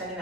Jenny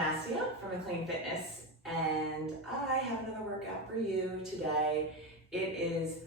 from McLane Fitness, and I have another workout for you today. It is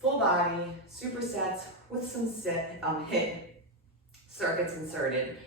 full body supersets with some HIIT circuits inserted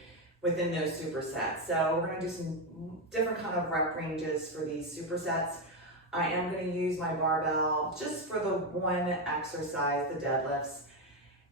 within those supersets. So we're going to do some different kind of rep ranges for these supersets. I am going to use my barbell just for the one exercise, the deadlifts,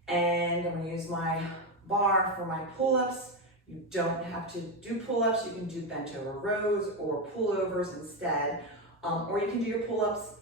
and I'm going to use my bar for my pull-ups. You don't have to do pull-ups. You can do bent over rows or pullovers instead, or you can do your pull-ups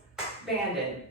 banded.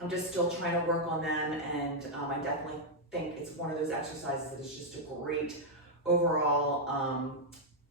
I'm just still trying to work on them, and I definitely think it's one of those exercises that is just a great overall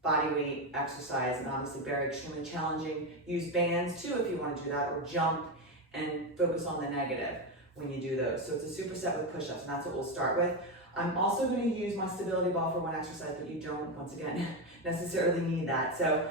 body weight exercise, and obviously very extremely challenging. Use bands too if you want to do that, or jump and focus on the negative when you do those. So it's a superset with push-ups, and that's what we'll start with. I'm also going to use my stability ball for one exercise, but you don't, once again, necessarily need that. So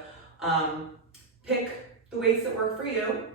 pick the weights that work for you,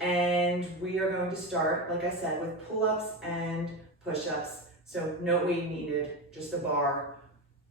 and we are going to start, like I said, with pull-ups and push-ups. So no weight needed, just a bar,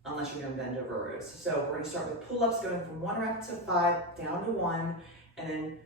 unless you're doing bend over rows. So we're going to start with pull-ups, going from 1 rep to 5, down to 1, and then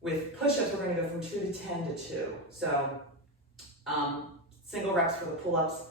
with push-ups, we're going to go from 2 to 10 to 2. So single reps for the pull-ups,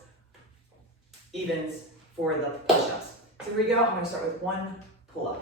evens for the push-ups. So here we go. I'm going to start with 1 pull-up.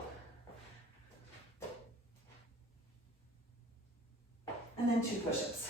And then 2 push-ups.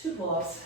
Two pull-ups.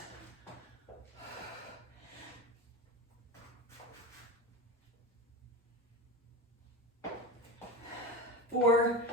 4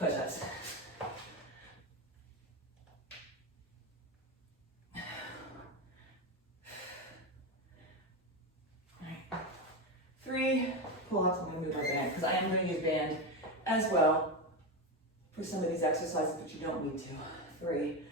push-ups. 3 pull-ups. I'm going to move my band because I am going to use band as well for some of these exercises, but you don't need to. 3.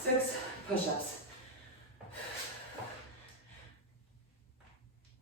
6 push-ups.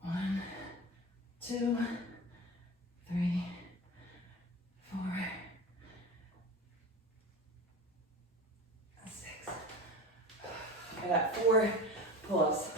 1, 2, 3, 4, 6. I got 4 pull-ups.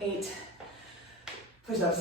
8 push-ups.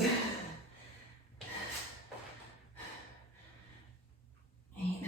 8,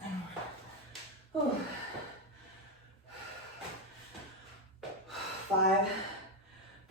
7, 4. 5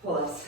pull-ups.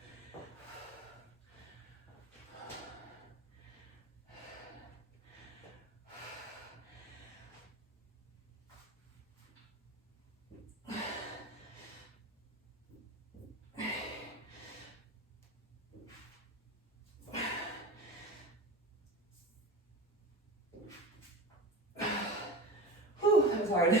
'That was hard.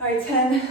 All right, 10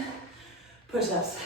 push-ups.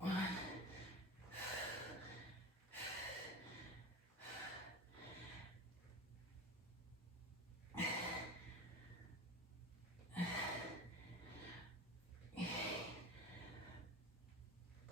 1,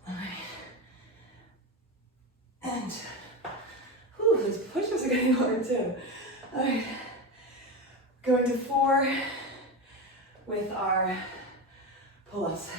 9, and those push-ups are getting hard too. All right, going to 4 with our pull-ups.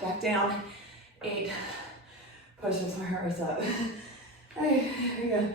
'Back down, 8 push-ups. My heart rate's up. All right, here we go.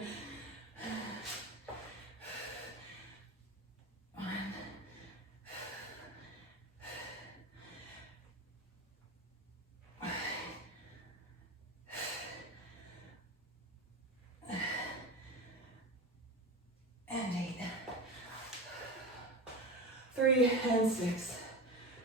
3 and 6.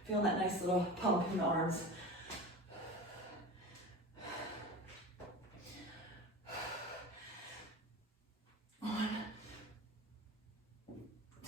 Feeling that nice little pump in the arms. One,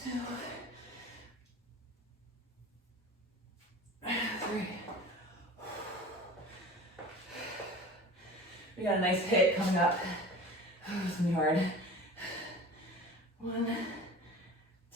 2, 3. We got a nice HIIT coming up. It's gonna be hard. 1,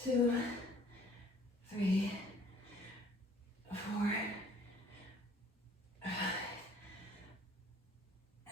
2, 3, 4, 5,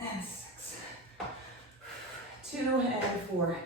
and 6. 2 and 4.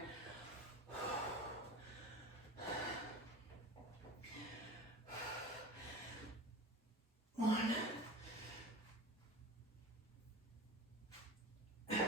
1 and 2.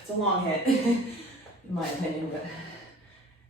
It's a long hit, in my opinion, but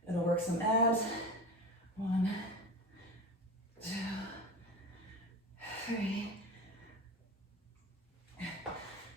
it'll work some abs. 1, 2, 3.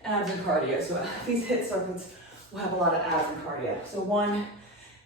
Abs and cardio. So these HIIT circuits will have a lot of abs and cardio. So 1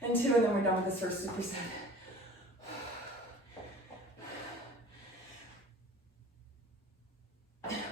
and 2, and then we're done with this first superset.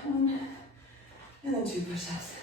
1, and then 2 push-ups.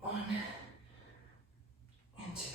1 and 2.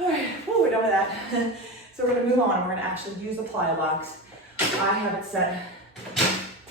All right, well, we're done with that. So we're gonna move on. We're gonna actually use the plyo box. I have it set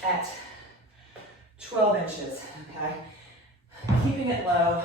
at 12 inches, okay? Keeping it low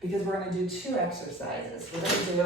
because we're gonna do 2 exercises. We're gonna do,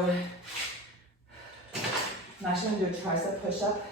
I'm actually gonna do a tricep push-up.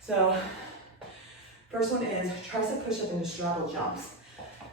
So, first one is tricep push-up into straddle jumps.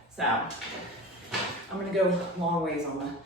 So, I'm gonna go long ways on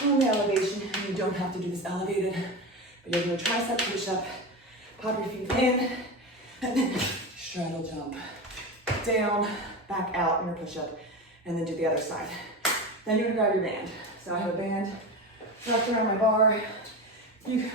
the elevation. You don't have to do this elevated, but you'll do a tricep push-up, pop your feet in, and then straddle jump. Down, back out in your push-up, and then do the other side. Then you're gonna grab your band. So I have a band wrapped around my bar.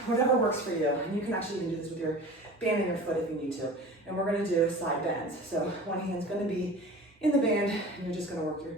Whatever works for you. And you can actually even do this with your band in your foot if you need to. And we're gonna do side bends. So one hand's gonna be in the band, and you're just gonna work your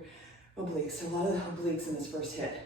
obliques. So a lot of the obliques in this first HIIT,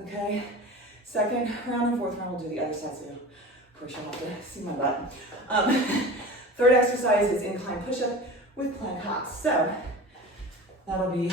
okay? Second round and fourth round, we'll do the other side. So of course you'll have to see my butt. Third exercise is incline push-up with plank hops. So that'll be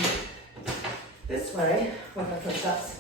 this way with our push-ups.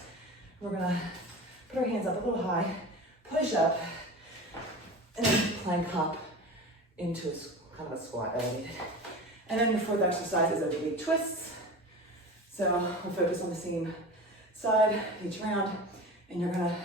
We're gonna put our hands up a little high, push up, and then plank hop into a kind of a squat elevated. And then your fourth exercise is oblique twists. So we'll focus on the same side each round, and you're gonna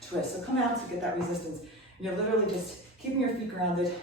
twist. So come out to get that resistance. And you're literally just keeping your feet grounded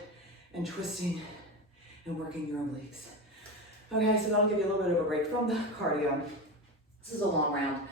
and twisting and working your obliques. Okay, so that'll give you a little bit of a break from the cardio. This is a long round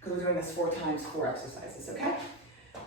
because we're doing this 4 times 4 exercises, okay?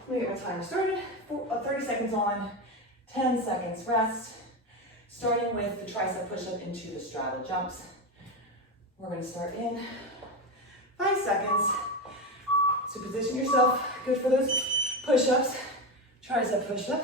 Let me get my timer started. 30 seconds on, 10 seconds rest. Starting with the tricep push-up into the straddle jumps. We're gonna start in 5 seconds. So position yourself, good for those push-ups. Tricep push-up,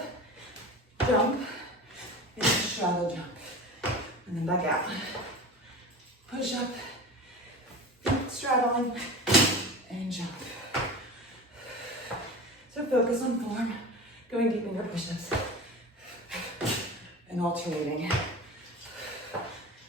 jump, and straddle jump. And then back out. Push-up, straddling, and jump. So focus on form, going deep in your push-ups, and alternating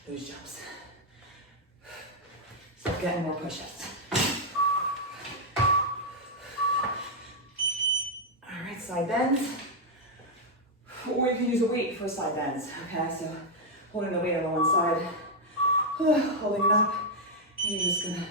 those jumps. So getting more push-ups. All right, side bends. Or you can use a weight for side bends, okay? So holding the weight on the one side, holding it up, and you're just gonna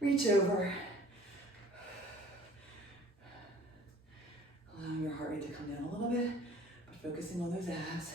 reach over. Allowing your heart rate to come down a little bit, but focusing on those abs.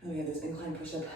And we have this incline push-up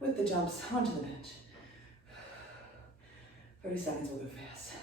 with the jumps onto the bench. 30 seconds, we'll go fast.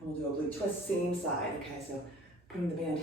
And we'll do oblique twist, same side, okay? So putting the band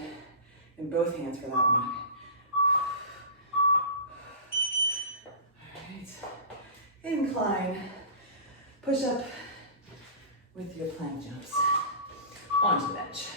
in both hands for that one. All right, incline, push-up with your plank jumps onto the bench.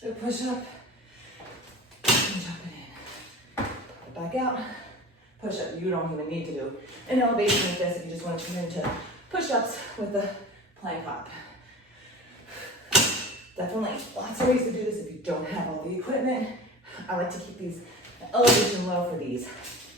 So push up and jump it in. Back out, push-up. You don't even need to do an elevation like this if you just want to turn into push-ups with the plank pop. Definitely lots of ways to do this if you don't have all the equipment. I like to keep these elevation low for these.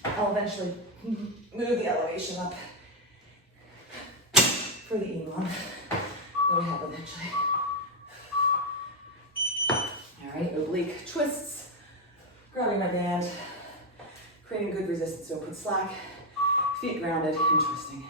I'll eventually move the elevation up for the EMOM that we have eventually. All right, oblique twists. Grabbing my band, creating good resistance, so put slack, feet grounded, and twisting.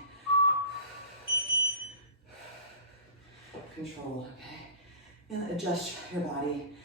Control, okay? And adjust your body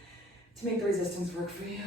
to make the resistance work for you.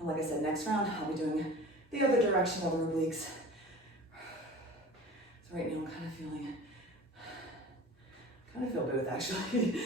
And like I said, next round, I'll be doing the other direction of the obliques. So right now I'm kind of feel both actually.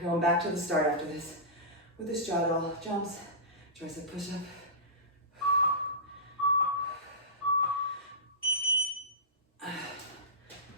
Going back to the start after this with the straddle jumps, tricep push-up.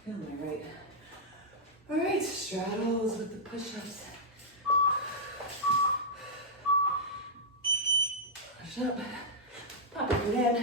Feeling it right. All right, straddles with the push-ups. Push up, pop it in,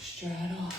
straddle.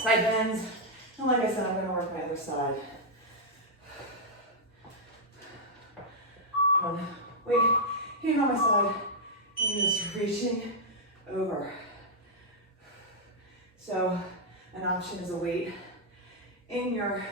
Side bends, and like I said, I'm gonna work my other side. Wait, hand on my side, and just reaching over. So, an option is a weight in your,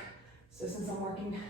so since I'm working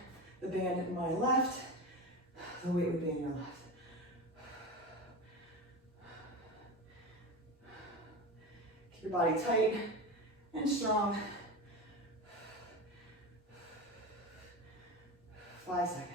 the band in my left, the weight would be in your left. Keep your body tight and strong. 5 seconds.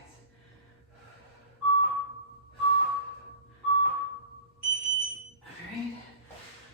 All right.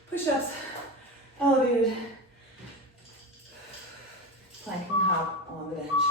Push-ups, elevated. Planking hop on the bench.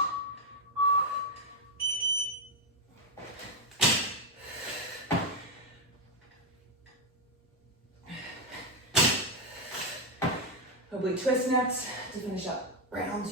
Oblique twist next to finish up round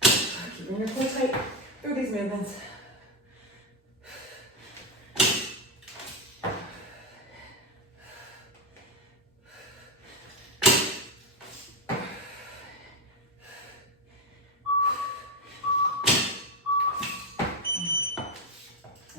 2. Keeping your core tight through these movements.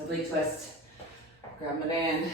Oblique twist. Grab my band.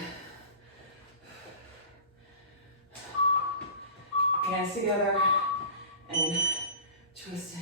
Hands together and twisting.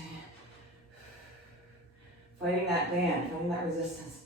Fighting that band, fighting that resistance.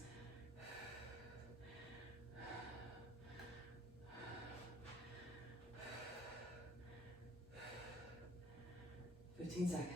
$15 seconds.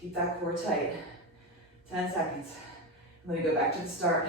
Keep that core tight. 10 seconds. Let me go back to the start.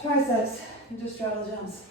Triceps into straddle jumps.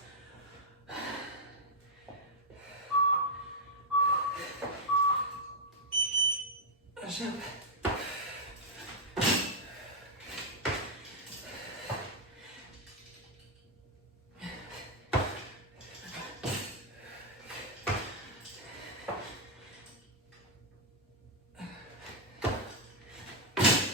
Push up.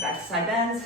Back to side bends.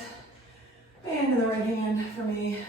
Band in the right hand for me.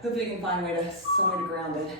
Hopefully you can find a way to, somewhere to ground it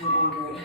and anchor it.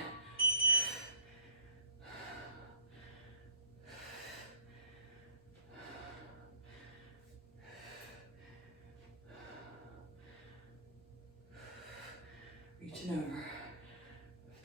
Reaching over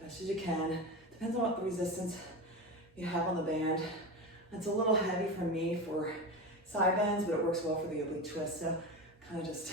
as best as you can. Depends on what the resistance you have on the band. It's a little heavy for me for side bends, but it works well for the oblique twist. So kind of just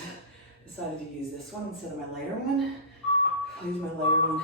decided to use this one instead of my lighter one. I'll use my lighter one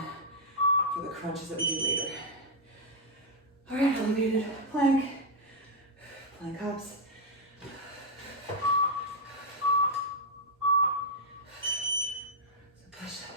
for the crunches that we do later. All right, elevated plank, plank hops. So push up.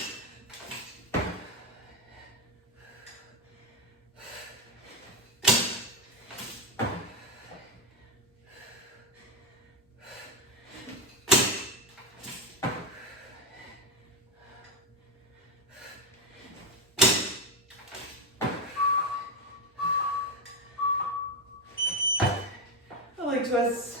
Oblique twists.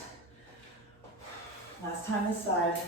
Last time this side.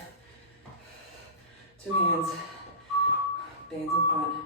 2 hands, bands in front, and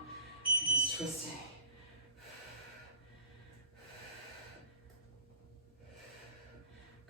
just twisting.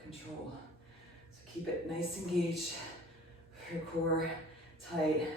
Control. So keep it nice and engaged. Your core tight,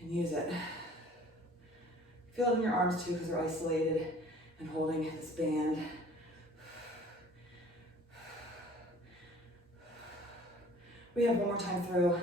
and use it. Feel it in your arms too, because they're isolated and holding this band. We have one more time through.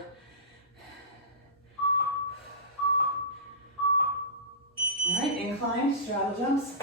All right, incline, straddle jumps.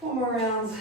4 more rounds.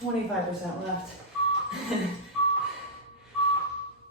25% left.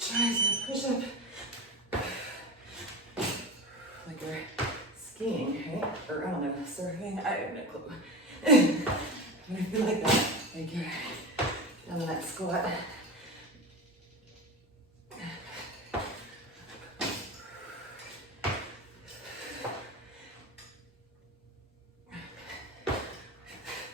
Tricep push-up. Like we're skiing, right? Or I don't know, surfing. I have no clue. But I feel like that. Like you're down in that squat.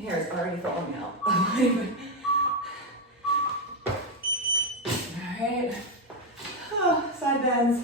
Hair is already falling out. Alright. Oh, side bends.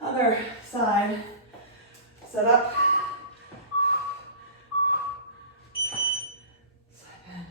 Other side. Set up. Side bend.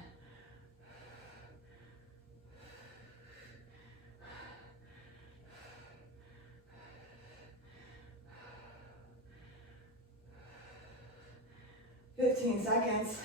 "15 seconds.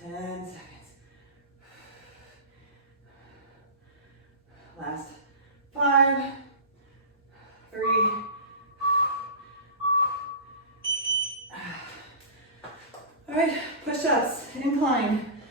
10 seconds. Last 5, 3. All right, push-ups, incline.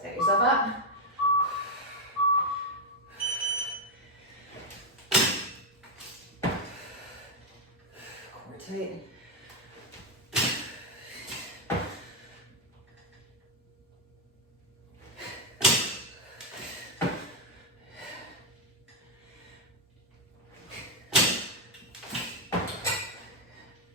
Set yourself up. Core tight.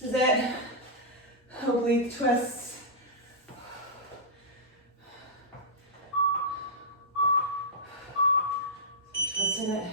This is it. Oblique twists. Twisting it.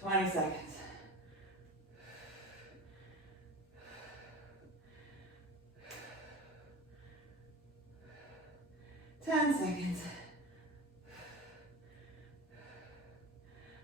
"20 seconds. "10 seconds.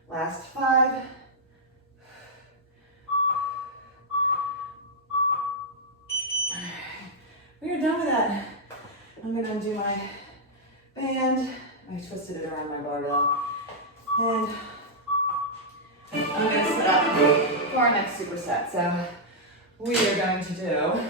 Last 5. When you're done with that, I'm going to undo my band. I twisted it around my barbell. And I'm going to set up for our next superset. So we are going to do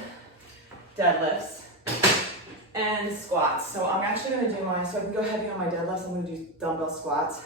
deadlifts and squats. So I'm actually going to do so I can go heavy on my deadlifts, I'm going to do dumbbell squats.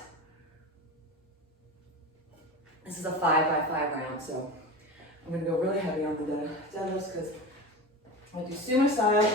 This is a 5x5 round, so I'm going to go really heavy on the deadlifts because I'll do sumo style,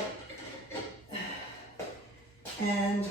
and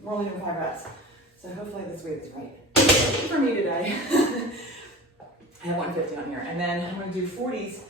we're only doing 5 reps. So hopefully this weight is right for me today. I have 150 on here, and then I'm going to do 40s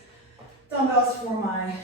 dumbbells for my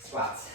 squats.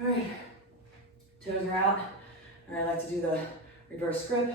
All right, Toes are out. Or I like to do the reverse grip.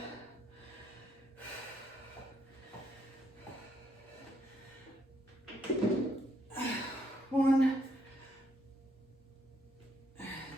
One,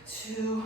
two,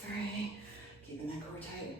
three, keeping that core tight.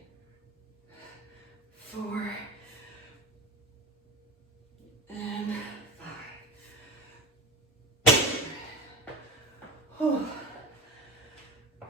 4, and 5. Whew.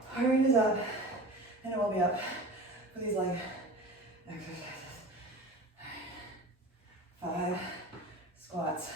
Heart rate is up, and it will be up for these leg exercises. 5 squats.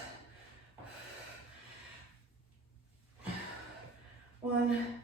1,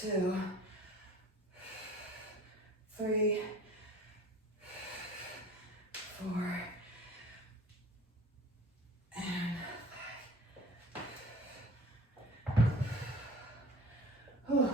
2, 3, 4, and 5. Whew.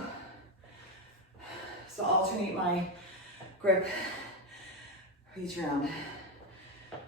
So alternate my grip each round.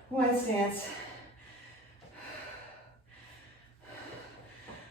Wide stance.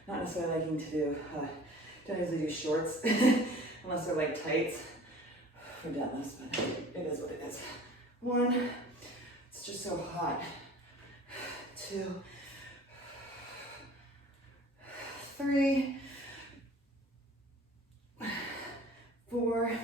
Not necessarily liking to do, don't usually do shorts unless they're like tights for deadlifts, but it is what it is. 1, it's just so hot. 2, 3, 4,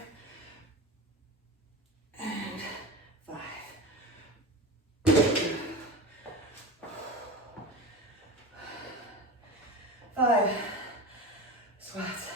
and 5. 5 squats.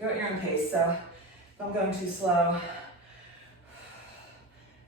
Go at your own pace. So if I'm going too slow,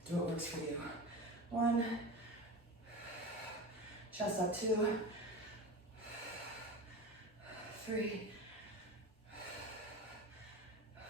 do what works for you. 1, chest up. 2, 3,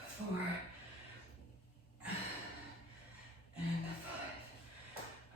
4, and 5.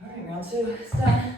All right, round 2 is done.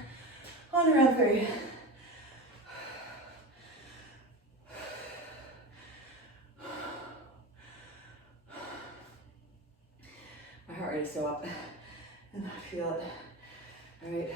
On to round 3. My heart rate is so up, and I feel it. All right.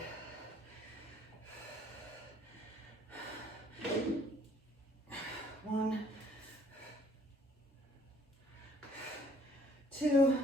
1, 2,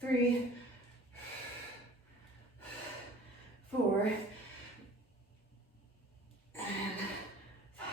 3, 4, and 5.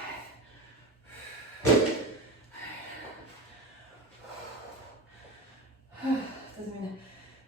Doesn't even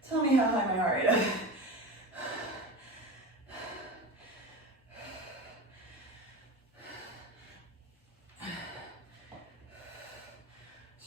tell me how high my heart rate is.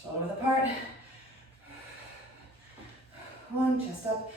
Shoulder width apart. 1, chest up.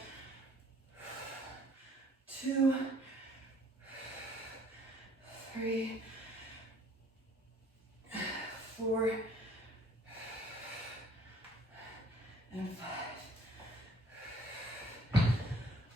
2, 3, 4, and 5.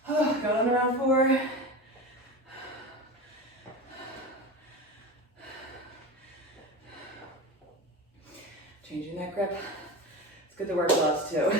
Oh, going on to round 4. Changing that grip. It's good to wear gloves too.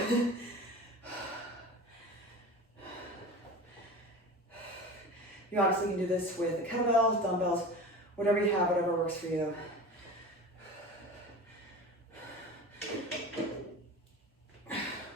You obviously can do this with kettlebells, dumbbells, whatever you have, whatever works for you.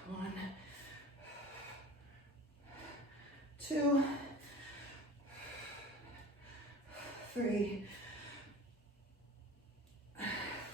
1, 2, 3,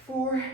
4,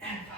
and 5.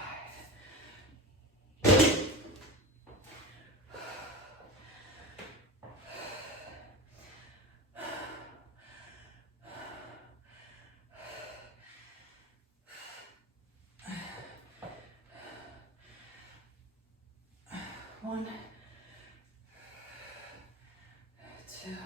1, 2,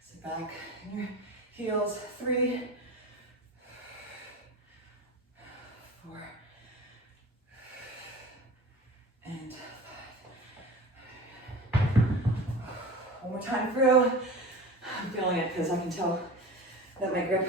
sit back in your heels. 3, 4, and 5. One more time through. I'm feeling it because I can tell that my grip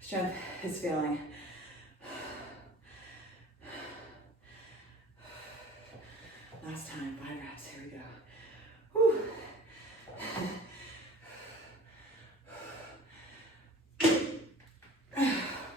strength is failing. Last time, 5 reps, here we go.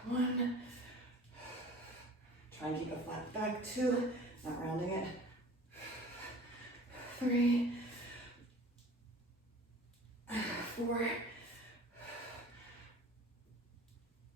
One. Try and keep it flat back. 2, not rounding it. 3, 4,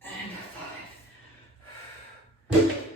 and 5.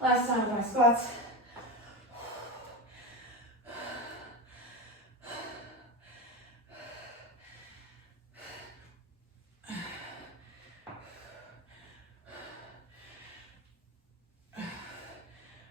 Last time with my squats.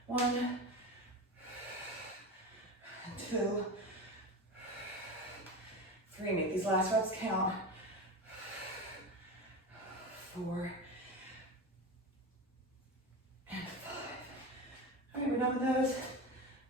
One, 2, 3. Make these last reps count. 4, and 5. All right, we're done with those.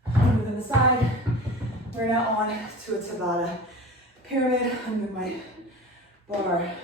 I'm gonna move them aside. We're now on to a Tabata Pyramid. I'm gonna move my bar.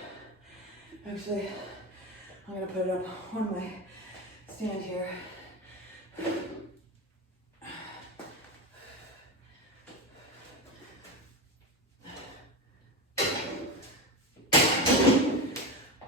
Actually, I'm gonna put it up on my stand here.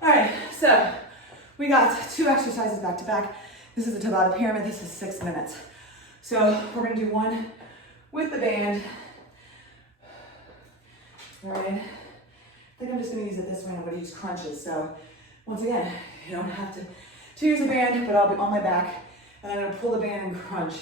Alright, so we got 2 exercises back to back. This is a Tabata Pyramid. This is 6 minutes. So we're going to do one with the band. Alright, I think I'm just going to use it this way. I'm going to use crunches. So once again, you don't have to use the band, but I'll be on my back. And I'm going to pull the band and crunch.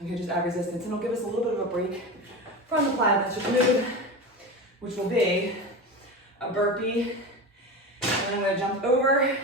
I'm going to just add resistance. And it'll give us a little bit of a break from the plyometric move, which will be a burpee. And I'm going to jump over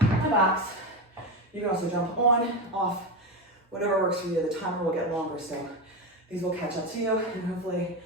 my box. You can also jump on, off, whatever works for you. The timer will get longer, so these will catch up to you, and hopefully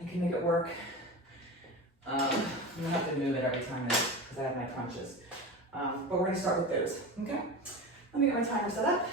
I can make it work. I'm going to have to move it every time because I have my crunches. But we're going to start with those, okay? Let me get my timer set up.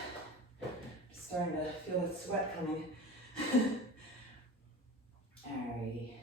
Just starting to feel the sweat coming. Alrighty.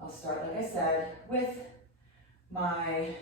I'll start, like I said, with my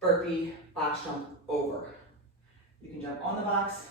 burpee box jump over. You can jump on the box,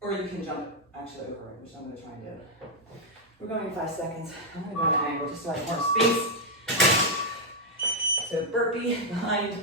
or you can jump actually over it, which I'm going to try and do. We're going in 5 seconds. I'm going to go at an angle just so I have more space. So burpee behind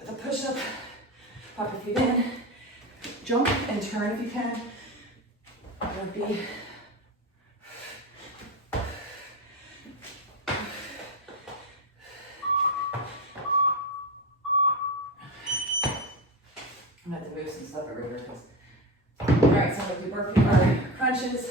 with a push-up. Pop your feet in. Jump and turn if you can. Burpee. I'm going to have to move some stuff over here because. Alright, so with your burpee or crunches,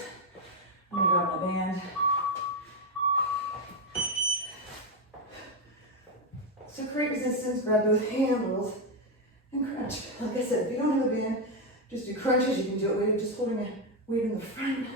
I'm going to grab my band. So create resistance, grab both handles, and crunch. Like I said, if you don't have a band, just do crunches. You can do it with just holding a weight in the front.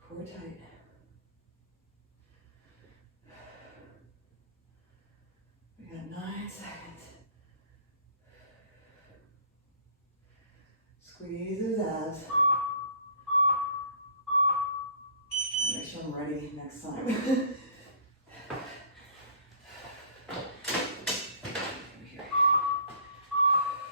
Core tight. We got 9 seconds. Squeeze those abs. I'll make sure I'm ready next time.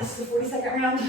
This is the 40-second round.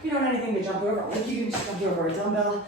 If you don't have anything to jump over, like you can just jump over a dumbbell.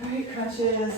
Alright, crunches.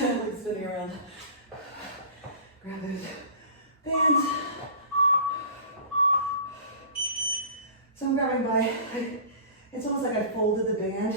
Like spinning around. Grab those bands. So I'm grabbing by, it's almost like I folded the band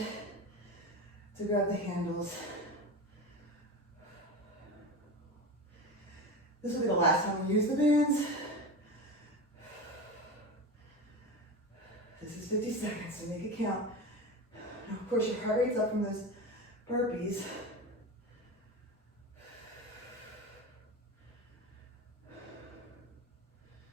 to grab the handles. This will be the last time we use the bands. This is 50 seconds, so make it count. Of course, your heart rate's up from those burpees.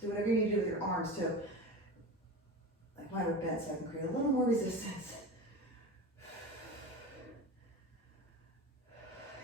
Do whatever you need to do with your arms too. Like mine were bent, so I can create a little more resistance.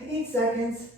8 seconds.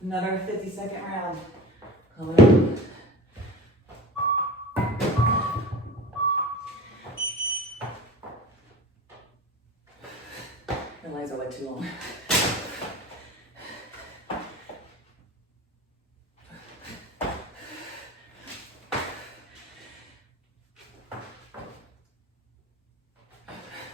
Another 50-second round. Coming up. My legs are like too long.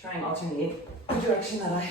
Try and alternate the direction that I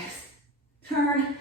turn.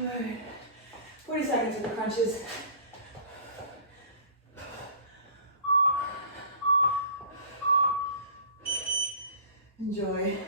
All right, 40 seconds of the crunches. Enjoy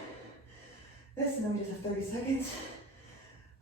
this, and then we just have 30 seconds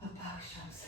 of box jumps.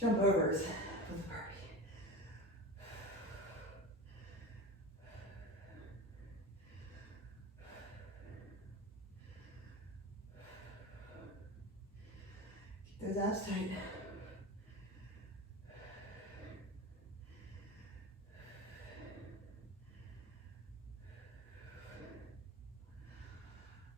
Jump overs with the burpee. Keep those abs tight.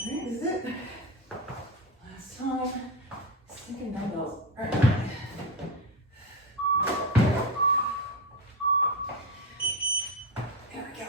Alright, this is it. Last time. Sticking dumbbells. Alright. There we go.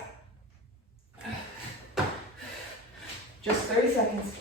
Just 30 seconds.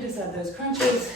Just have those crunches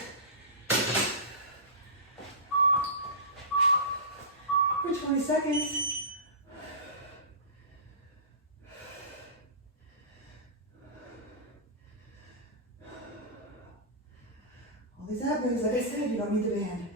for 20 seconds. All these ab moves, like I said, you don't need the band.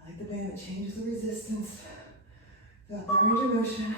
I like the band that changes the resistance throughout that range of motion.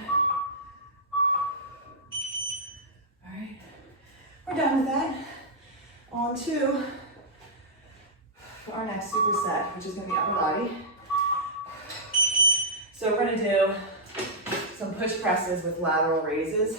All right, we're done with that. On to our next superset, which is going to be upper body. So we're going to do some push presses with lateral raises.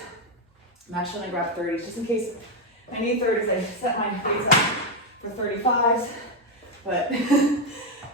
I'm actually going to grab 30s just in case I need 30s. I set my weights up for 35s, but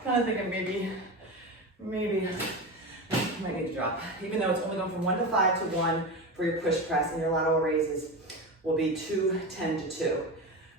kind of thinking maybe I might need to drop. Even though it's only going from 1 to 5 to 1 for your push press, and your lateral raises will be 2, 10 to 2.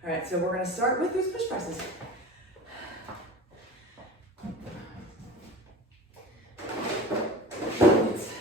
All right, so we're gonna start with these push presses.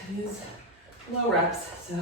It is low reps, so.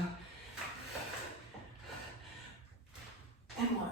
And 1.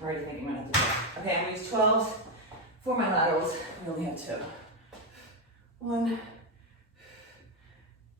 I'm already thinking I'm gonna have to do. Okay, I'm gonna use 12s for my laterals. We only have 2. 1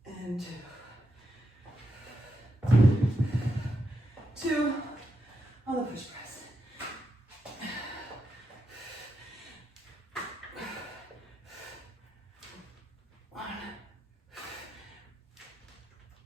and 2. 2 on the push press.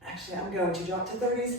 Actually, I'm going to drop to 30s.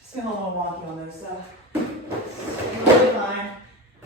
Just feeling a little wonky on those, so really fine.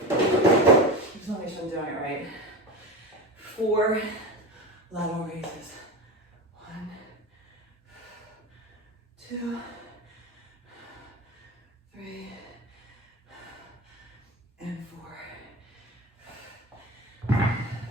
Just want to make sure I'm doing it right. 4 lateral raises. 1, 2, 3, and 4.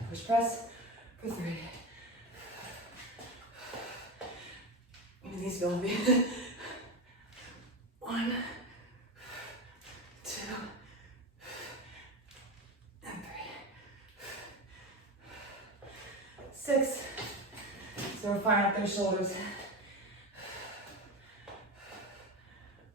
Push press for 3. And these feel heavy. 1, 2, and 3. 6. So we're firing up those shoulders.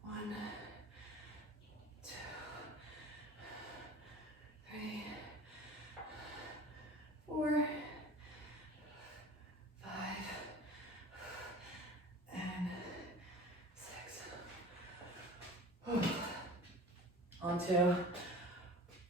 1, 2, 3, 4, 5, and 6. On to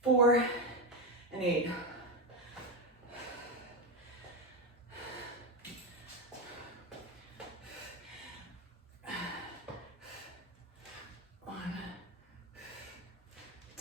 4 and 8.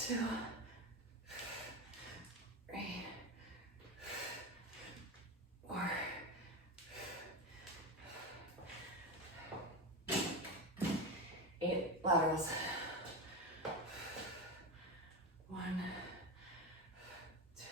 2, 3, 4. 8 laterals. 1, 2,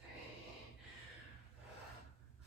3,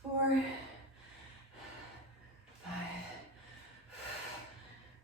4, 5,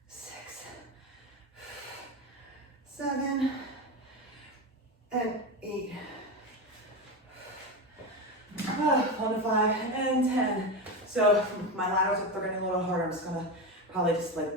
6, 7, and 8. 1 to 5 and 10. So my laterals, if they're getting a little harder, I'm just gonna probably just like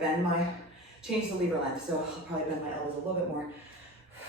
change the lever length. So I'll probably bend my elbows a little bit more.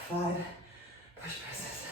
5 push presses.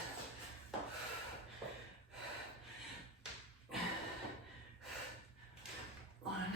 1,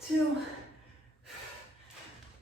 2,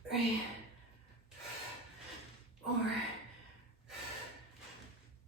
3, 4,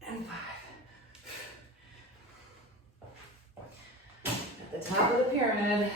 and 5. At the top of the pyramid.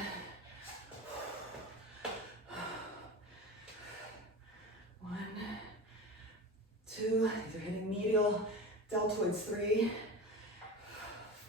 1, 2, these are hitting medial deltoids. 3,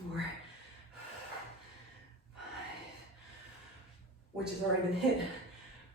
4, 5, which has already been hit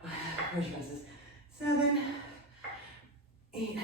by push presses. 7, 8,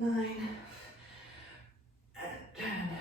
9, and 10.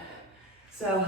So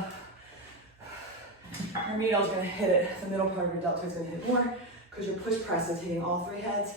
your medial is going to hit it. The middle part of your deltoid is going to hit more because your push press is hitting all 3 heads.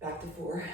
Back to 4.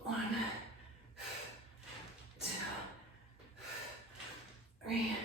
1, 2, 3,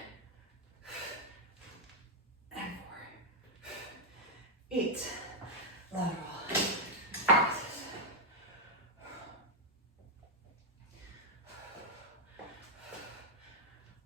and 4. 8 lateral.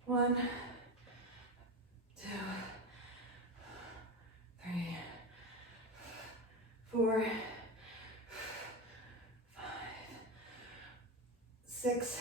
1, 2, 3, 4, 5, 6,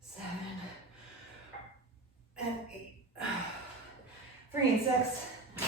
7, and 8. 3 and 6. I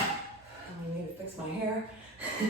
need to fix my hair. All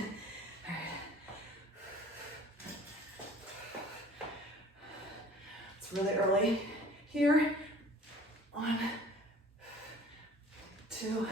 right. It's really early here. 1, 2.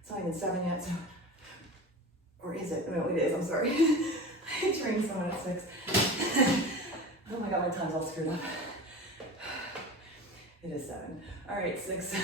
It's not even 7 yet, so. Or is it? No, it is. I'm sorry. I trained someone at 6. Oh my god, my time's all screwed up. It is 7. All right, 6.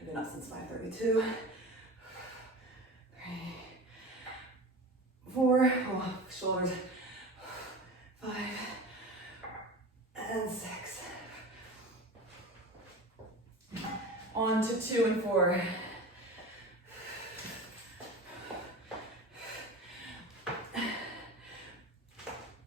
I've been up since 5:32. 3, 4. Oh, shoulders. 5 and 6. On to 2 and 4.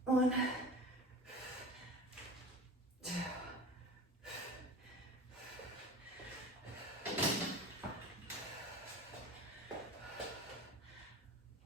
1, 2.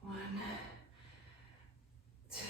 1, 2.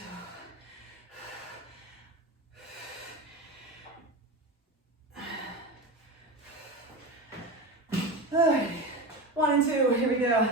All right, 1 and 2, here we go.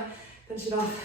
Finish it off.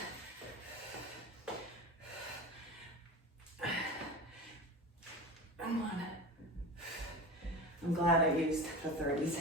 might use the 30s.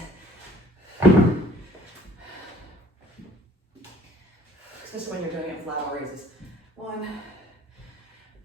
Especially when you're doing it with lateral raises. 1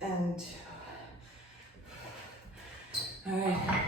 and 2. All right,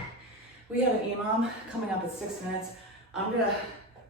we have an EMOM coming up in 6 minutes. I'm gonna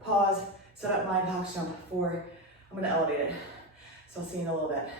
pause, set up my box jump for, I'm gonna elevate it. So I'll see you in a little bit.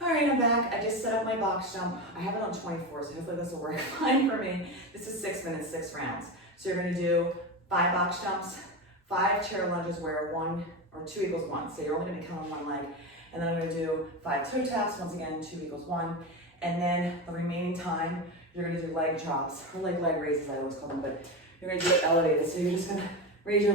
All right, I'm back. I just set up my box jump. I have it on 24, so hopefully this will work fine for me. This is 6 minutes, 6 rounds. So you're gonna do 5 box jumps, 5 chair lunges where 1 or 2 equals 1. So you're only gonna count on 1 leg. And then I'm gonna do 5 toe taps, once again, 2 equals 1. And then the remaining time, you're gonna do leg drops, or leg raises, I always call them, but you're gonna do it elevated. So you're just gonna raise your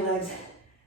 legs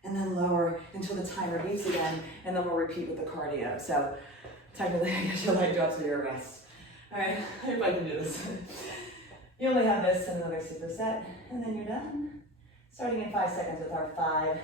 and then lower until the timer beeps again, and then we'll repeat with the cardio. So technically, I guess your leg drops or your rest. All right, I hope I can do this. You only have this and another superset, and then you're done. Starting in 5 seconds with our 5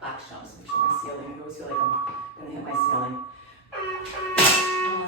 box jumps. Make sure my ceiling, I always feel like I'm gonna hit my ceiling.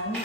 1,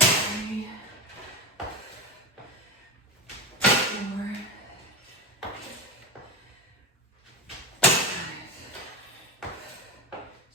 2, 3, 4, 5.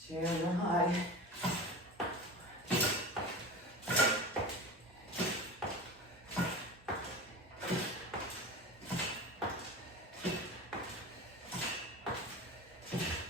Chair on high.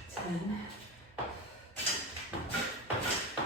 7,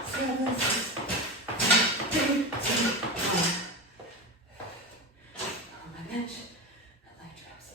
6, 5, 3, 2, 1. On my bench, and leg drops.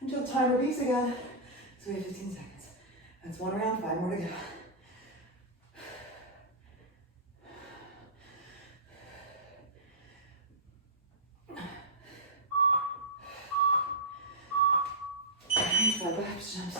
Until the timer beeps again. So we have 15 seconds. That's 1 round, 5 more to go. Alright, 5 box jumps.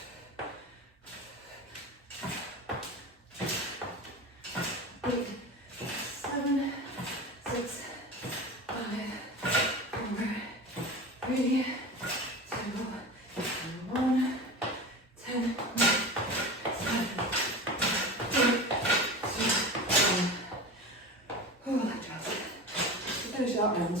Round.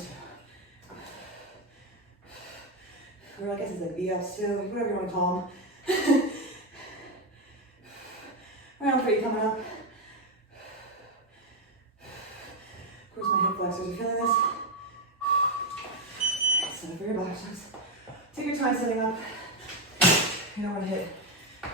Or I guess it's like V-ups too, whatever you want to call them. Round 3 coming up. Of course, my hip flexors are feeling this. Set up for your box jumps. Take your time setting up. You don't want to hit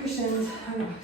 your shins on your box.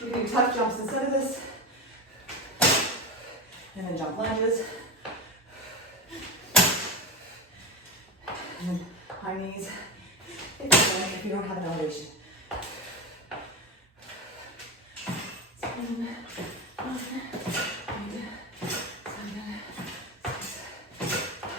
You can do tuck jumps instead of this. And then jump lunges. And then high knees if you don't have an elevation. 7, 8, 7, 6, 5,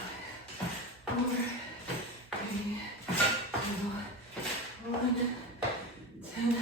4, 3, 2, 1, 10.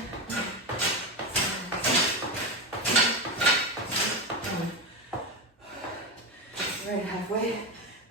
Right, halfway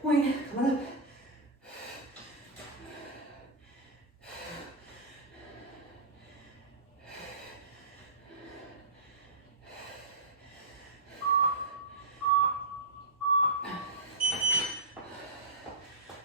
point coming up.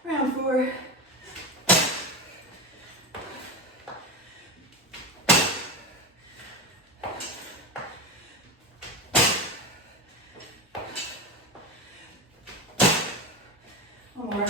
Round 4. One more.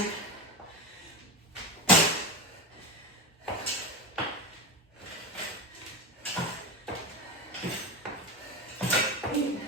8,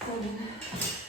7,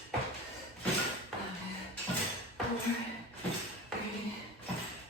5, 4, 3,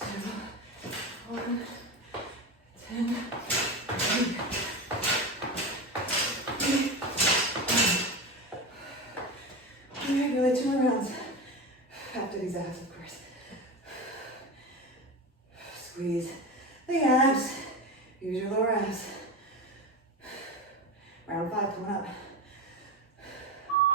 2, 1, 10. Alright, really 2 more rounds. After these abs, of course. Squeeze the abs coming up.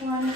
One.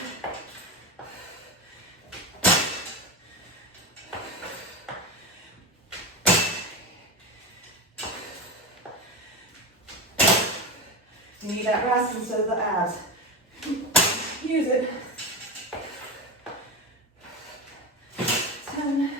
You need that rest instead of the abs. Use it. 10, 9,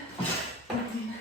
8, 7,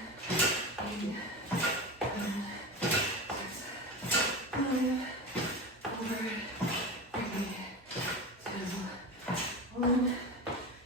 6, 5, 4, 3, 2, 1,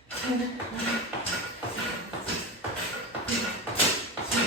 10, 9, 6,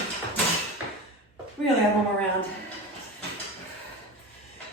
we only have one more round.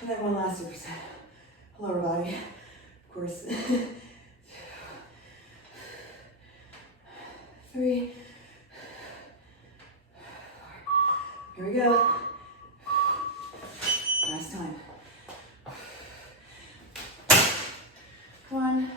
And then one last superset. Lower body, of course. 3, 4. Here we go. Last time. 1,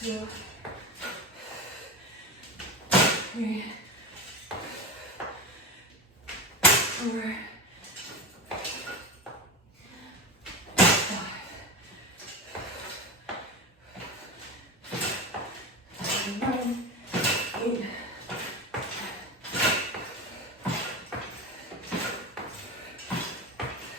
2, 3, 4.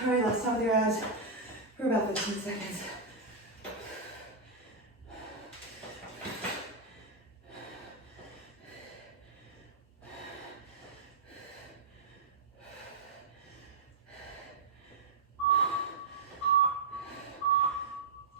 All right, let's stop with your abs for about 15 seconds.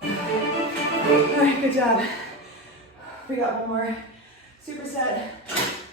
All right, good job. We got one more superset.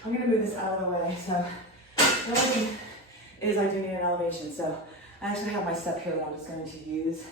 I'm gonna move this out of the way. So the other thing is I do need an elevation. So I actually have my step here that I'm just going to use.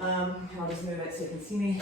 And I'll just move it so you can see me.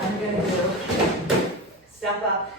I'm gonna do step up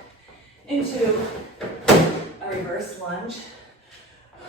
into a reverse lunge.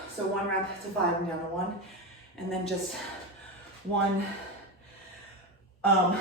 So 1 rep to 5 and down to 1. And then just 1, I'll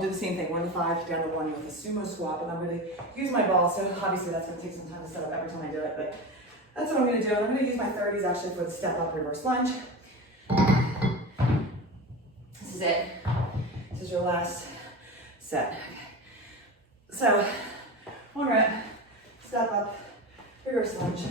do the same thing, 1 to 5, down to 1 with a sumo squat, but I'm gonna use my ball, so obviously that's gonna take some time to set up every time I do it, but that's what I'm gonna do. I'm gonna use my 30s actually for the step up reverse lunge. This is it. This is your last set. So, 1 rep, step up, reverse lunge.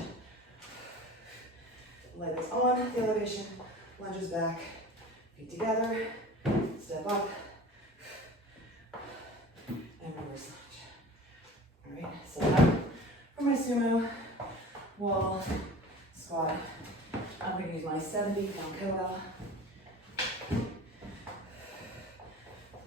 Legs on the elevation, lunges back, feet together, step up, and reverse lunge. All right, set up for my sumo wall squat. I'm going to use my 70-pound kettlebell. I'm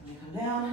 going to come down,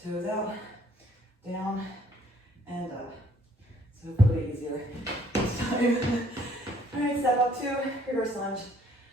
toes out, down, and up. So it's a little bit easier this time. All right, step up 2, reverse lunge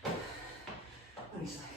on each leg.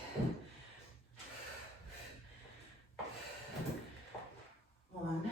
1,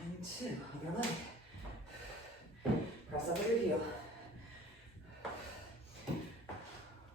and 2, other leg. Press up with your heel.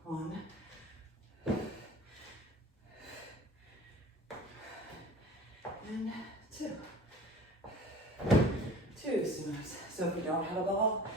1, and 2. 2 sumos. So if you don't have a ball,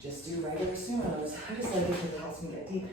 just do regular sumos. I just like it because it helps me get deep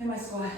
in my squat.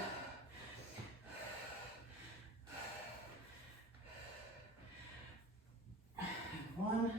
And 1,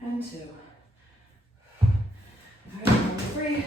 and 2. All right, number 3.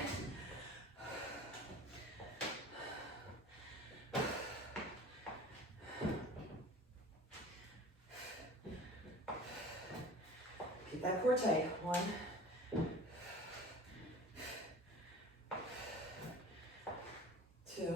Keep that core tight. 1, 2,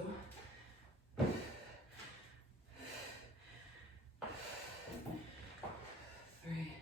3.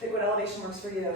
Pick what elevation works for you.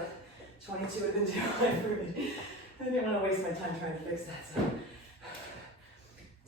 22 would have been too high for me. I didn't want to waste my time trying to fix that. So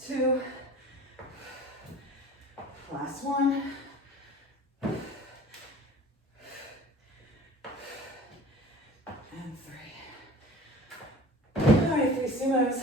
2, Last one. And 3. All right, 3 sumos.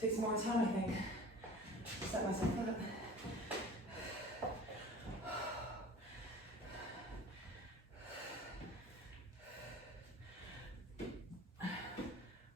Takes more time, I think. Set myself up.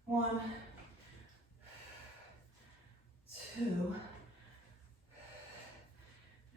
1, 2,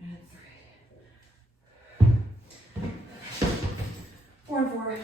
and 3. 4 and 4.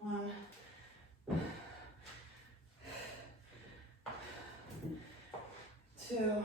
1, 2,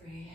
3,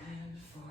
and 4.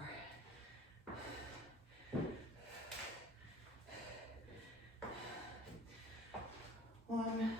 1,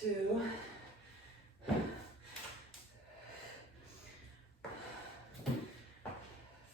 2,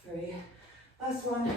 3. Last one.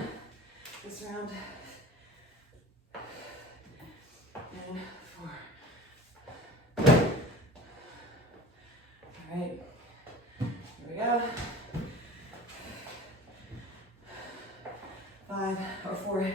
This round. And 4. All right. Here we go. 5 or 4.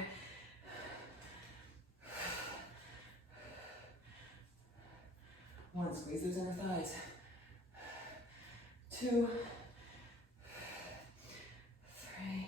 1, squeeze those inner thighs. 2, 3,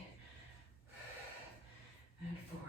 and 4.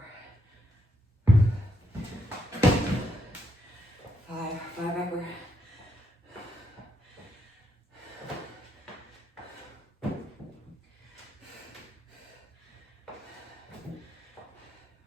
5 upper.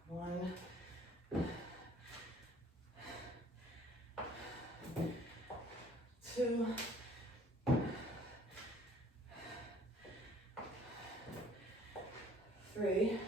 1, 2, 3,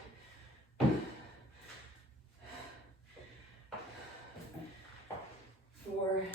4,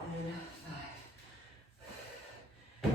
and 5.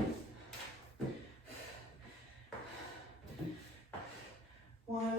1,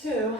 2,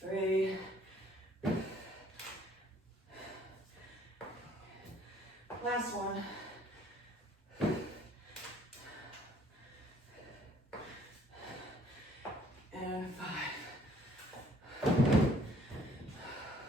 3, last one, and 5.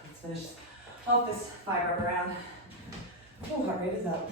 Let's finish off this 5 rep round. Oh, heart rate is up.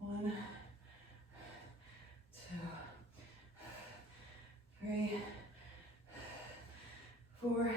1, 2, 3, 4,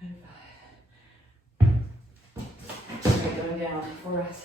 and 5. Okay, going down. 4 reps.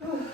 Whew.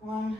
1,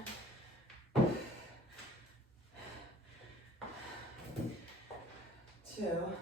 2,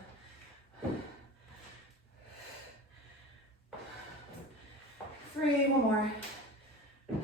3, one more. And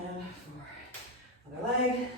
4. Other leg.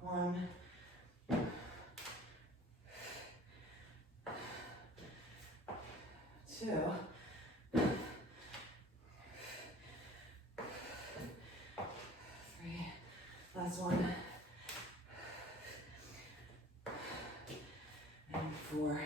1, 2, 3, last one, and 4.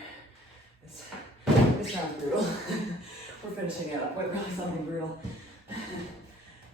This round's brutal. We're finishing it up with really something brutal.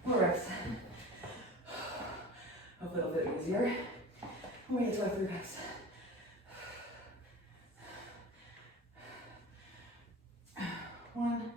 4 reps. Hopefully it'll feel easier when we get to our 3 reps. 1,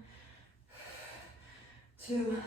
2,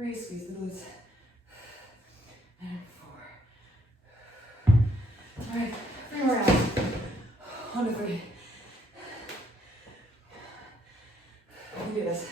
3, squeeze the glutes. And 4. All right, 3 more rounds. 1 to 3. You can do this.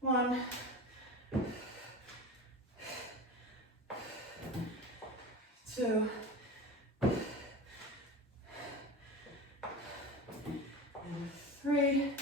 1. 2. And 3.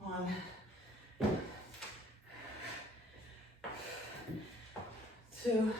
1. 2.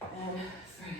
And 3.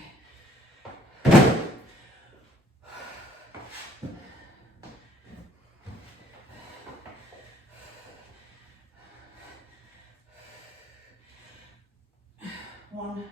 1,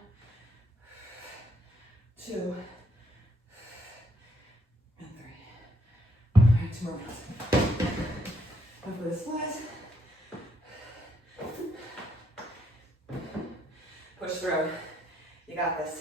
2, and 3. All right, 2 more rounds. Hopefully this flies. Push through. You got this.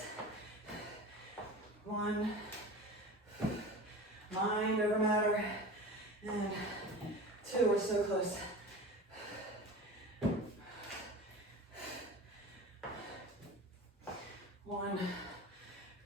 1. Mind over matter. And 2. We're so close. 1.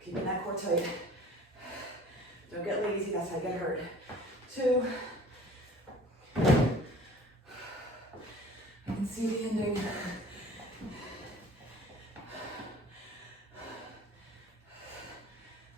Keeping that core tight. Don't get lazy, that's how you get hurt. 2. I can see the ending.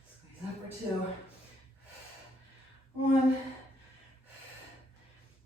Squeeze up for 2. 1.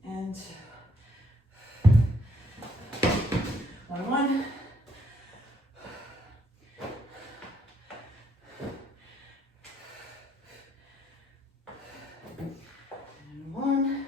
And 2. 1, 1. And 1.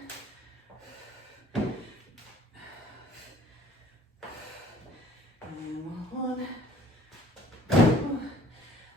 And 1.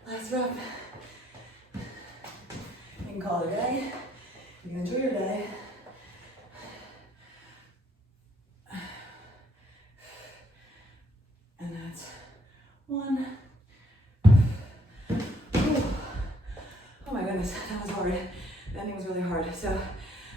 Last rep. You can call it a day. You can enjoy your day. And that's 1. Oh my goodness, that was hard. The ending was really hard. So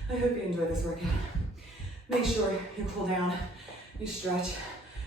I hope you enjoy this workout. Make sure you cool down, you stretch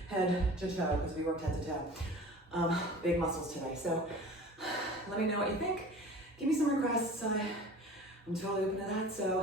head to toe, because we worked head to toe. Big muscles today. So let me know what you think. Give me some requests. I'm totally open to that. So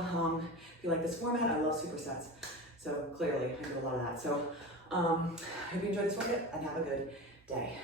if you like this format, I love supersets. So clearly I do a lot of that. So I hope you enjoyed this workout and have a good day.